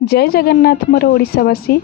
जय जगन्नाथ मोर ओडिशावासी।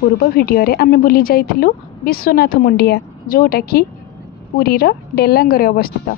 पूर्व वीडियो रे आमे बुली जाइथिलु विश्वनाथ मुंडिया जोटा कि पुरीर डेलांगरे अवस्थित।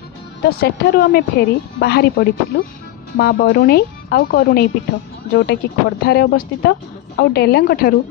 तो सेठारु आमे फेरी बाहरी पड़िथिलु माँ बरुणेई आउ करुणेई पीठ जोटा कि खोर्धारे अवस्थित। आउ डेलांग ठारू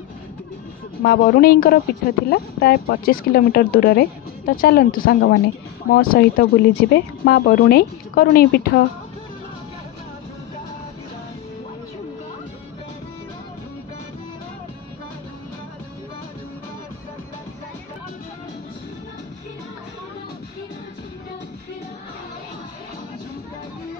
माँ बरुणेईंकर पीठ थिला प्राय 25 किलोमीटर दूर रे। तो चलंतु सांग माने मो सहित बुली जिवे माँ बरुणेई करुणेई पीठ।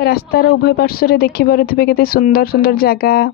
रास्तार उभय पार्श्व देखि पारुथिबे केते सुंदर सुंदर जगह।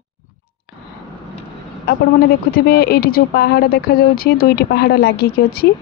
आपण माने देखुथिबे एठी जो पहाड़ देखा जाउछि दुईटी पहाड़ लागि कि अछि।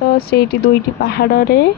तो सेठी दुईटी पहाड़ रे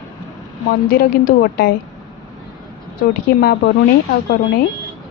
मंदिर किंतु गोटाए जोठी कि माँ बरुणेई आ करुणेई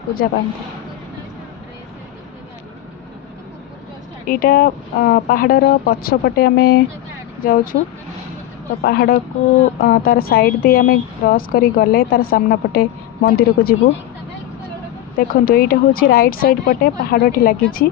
पूजा पांती। एटा पहाड़र पछपटे आमे जाउछु। तो पहाड़ को तार साइड दे आमे क्रॉस करी गले तार सामना पटे मंदिर को जीवु। देखंतु एटा होछि राइट साइड पटे पहाड़टी लागिछि।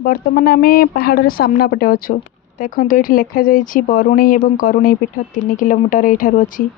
वर्तमान आमे पहाड़र सामना पटे अछु। देखंतु एठी लेखा जाइछि बरुणेई एवं करुणेई पीठ 3 किलोमीटर एठारु अछि।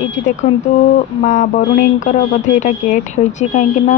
एठी देखंतु माँ बरुणेईंकर बधे एटा गेट होइछि काहेकि ना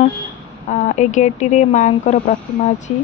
ए गेट रे मांकर प्रतिमा अछि।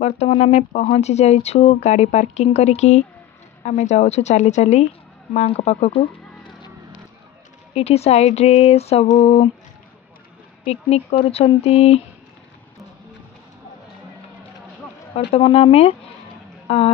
वर्तमान आमे पहुंची जाइछु गाड़ी पार्किंग करिकी आमे जाउछु चाली चाली मां को पाखकू। इठी साइड रे सबु पिकनिक करूछंती। वर्तमान आमे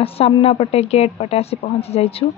सामना पटे गेट पटे आसी पहुंची जाइछु।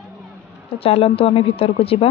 तो चलंतु आमे भीतर को जिबा।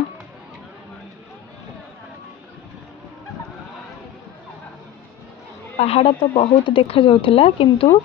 पहाड़ तो बहुत देखा जाउथला किंतु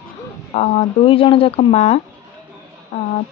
दुई जन जाक माँ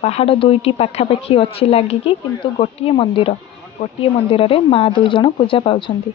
पहाड़ दुईटी पाखापाखी अच्छी लागिकी किंतु गोटिए मंदिर रे माँ दुई जन पूजा पाउछंती।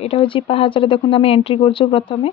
एटा होची पहाड़ देखुन आमे एंट्री करछु। प्रथमे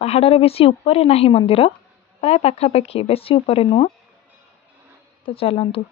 पहाड़ रे बेसी ऊपर नाही मंदिर प्राय पाखापाखी बेसी ऊपर नुह। तो चलंतु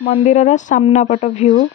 मंदिर रा सामना पट व्यू।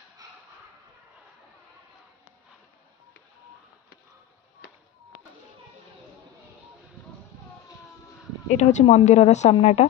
एटा होची मंदिर रा सामनाटा।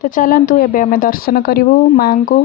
तो चलंतु एबे हमें दर्शन करिवु मां को।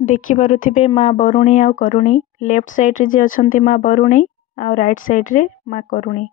देखि पारुथिबे माँ बरुणेई आ करुणेई लेफ्ट साइड रे जे अछंती माँ बरुणेई आ राइट साइड रे माँ करुणेई।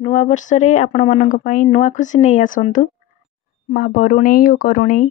नुआ वर्ष रे आपण मानक पई नुआ खुशी नै आसंतु माँ बरुणेई और करुणेई।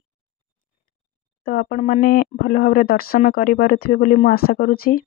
तो आपण माने भलो भाबरे दर्शन करि पारुथिबे बोली मु आशा करूची।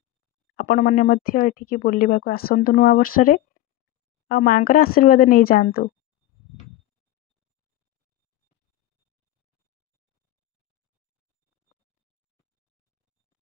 आपण माने मध्य एठिकी बुलिबा को आसंतु नुआ वर्ष रे आ मांकर आशीर्वाद नै जानतु।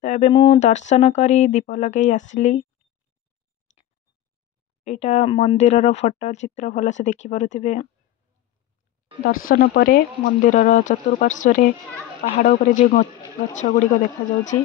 तो एबे मु दर्शन करी दीप लगेई आसली। एटा मंदिर रो फोटो चित्र भल से देखि पारुथिबे। दर्शन परे मंदिर रो चतुर्पार्श्व रे पहाड़ ऊपर जे गच्छ गुडी को देखा जाउची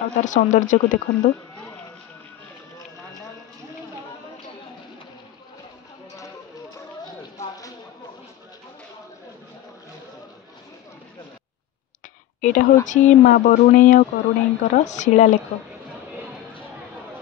आ तार सौंदर्य को देखंदु। एटा होची माँ बरुणेई और करुणेईंकर शिलालेख।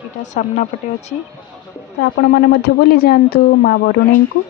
एटा सामना पटे अछि। तो आपण माने मध्य बोली जानतु माँ बरुणेई को।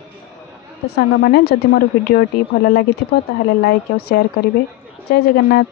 तो सांग माने जदि मोर वीडियो टी भल लागिथिबो ताहाले लाइक और शेयर करिवे। जय जगन्नाथ।